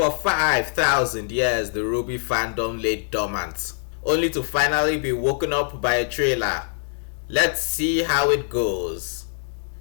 For 5,000 years, the RWBY fandom lay dormant, only to finally be woken up by a trailer. Let's see how it goes.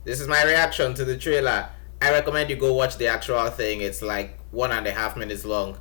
This is my reaction to the trailer. I recommend you go watch the actual thing. It's like 1.5 minutes long.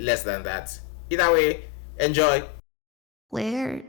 Less than that. Either way, enjoy. Where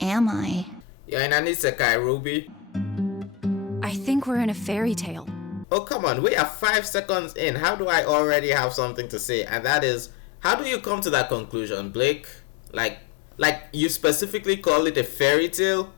am I? You're in an isekai, RWBY. I think we're in a fairy tale. Oh, come on. We are 5 seconds in. How do I already have something to say? And that is, how do you come to that conclusion, Blake? Like you specifically call it a fairy tale?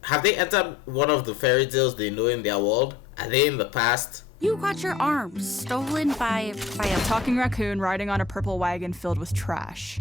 Have they entered one of the fairy tales they know in their world? Are they in the past? You got your arms stolen by a talking raccoon riding on a purple wagon filled with trash.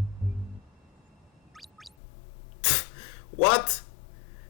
What?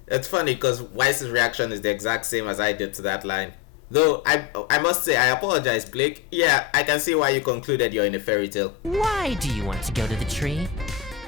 It's funny because Weiss's reaction is the exact same as I did to that line. Though, I must say, I apologize, Blake. Yeah, I can see why you concluded you're in a fairy tale. Why do you want to go to the tree?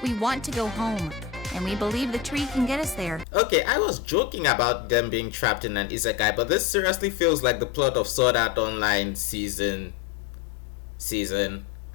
We want to go home, and we believe the tree can get us there. Okay, I was joking about them being trapped in an isekai, but this seriously feels like the plot of Sword Art Online season.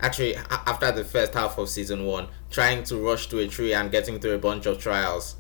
Actually, after the first half of season 1, trying to rush to a tree and getting through a bunch of trials.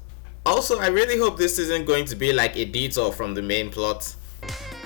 Also, I really hope this isn't going to be like a detour from the main plot.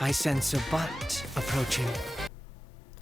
I sense a butt approaching.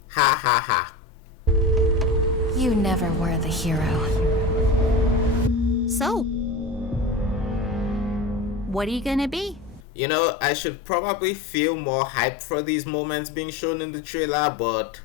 Ha ha ha. You never were the hero. So, what are you gonna be? You know, I should probably feel more hyped for these moments being shown in the trailer, but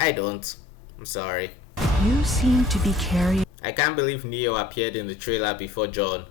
I don't. I'm sorry. You seem to be carrying I can't believe Neo appeared in the trailer before John.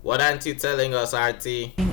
What aren't you telling us, RT?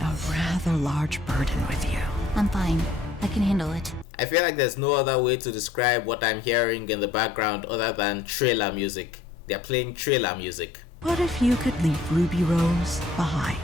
a rather large burden with you. I'm fine. I can handle it. I feel like there's no other way to describe what I'm hearing in the background other than trailer music. They're playing trailer music. What if you could leave Ruby Rose behind,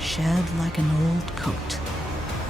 shed like an old coat?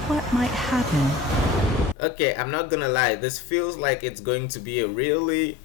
What might happen? Okay, I'm not gonna lie, this feels like it's going to be a really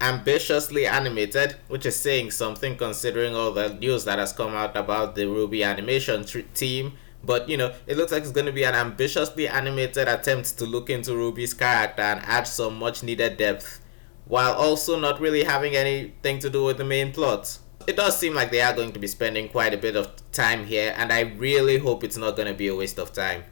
ambitiously animated, which is saying something considering all the news that has come out about the RWBY animation team. But you know, it looks like it's going to be an ambitiously animated attempt to look into RWBY's character and add some much needed depth, while also not really having anything to do with the main plot. It does seem like they are going to be spending quite a bit of time here, and I really hope it's not going to be a waste of time.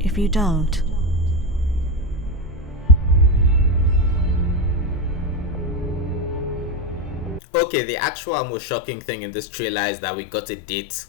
If you don't, okay, the actual most shocking thing in this trailer is that we got a date.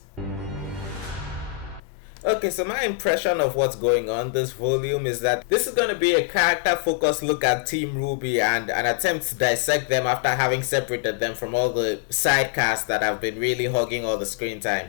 Okay, so my impression of what's going on this volume is that this is going to be a character-focused look at Team RWBY and an attempt to dissect them after having separated them from all the side casts that have been really hogging all the screen time.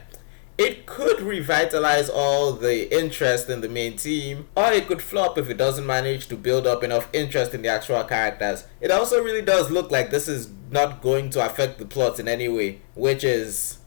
It could revitalize all the interest in the main team, or it could flop if it doesn't manage to build up enough interest in the actual characters. It also really does look like this is not going to affect the plot in any way, which is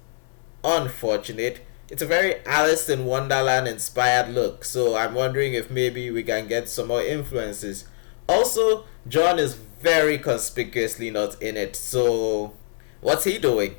unfortunate. It's a very Alice in Wonderland inspired look, so I'm wondering if maybe we can get some more influences. Also, John is very conspicuously not in it, so what's he doing?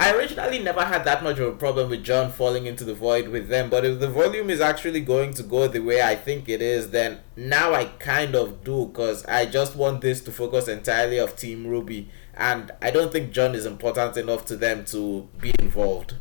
I originally never had that much of a problem with John falling into the void with them, but if the volume is actually going to go the way I think it is, then now I kind of do, because I just want this to focus entirely on Team RWBY, and I don't think John is important enough to them to be involved.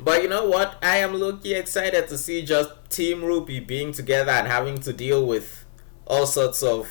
But you know what? I am low-key excited to see just Team RWBY being together and having to deal with all sorts of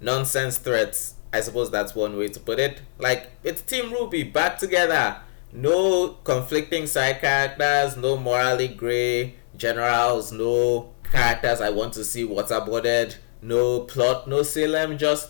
nonsense threats. I suppose that's one way to put it. Like, it's Team RWBY back together. No conflicting side characters, no morally grey generals, no characters I want to see waterboarded, no plot, no Salem, just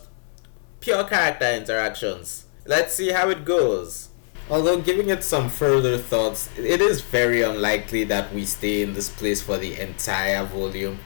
pure character interactions. Let's see how it goes. Although giving it some further thoughts, it is very unlikely that we stay in this place for the entire volume.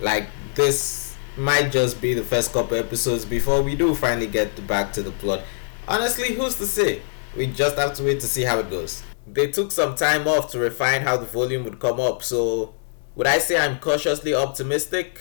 Like, this might just be the first couple episodes before we do finally get back to the plot. Honestly, who's to say? We just have to wait to see how it goes. They took some time off to refine how the volume would come up, so would I say I'm cautiously optimistic?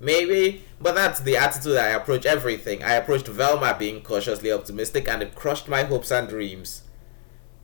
Maybe, but that's the attitude I approach everything. I approached Velma being cautiously optimistic and it crushed my hopes and dreams.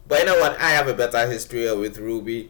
But you know what, I have a better history with RWBY.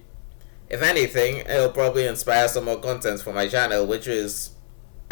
If anything, it'll probably inspire some more content for my channel, which is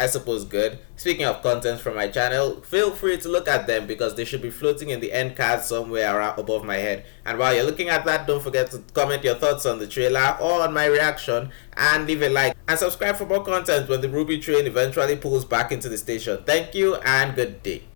I suppose, good. Speaking of content from my channel, feel free to look at them because they should be floating in the end card somewhere around above my head. And while you're looking at that, don't forget to comment your thoughts on the trailer or on my reaction, and leave a like and subscribe for more content when the RWBY train eventually pulls back into the station. Thank you and good day.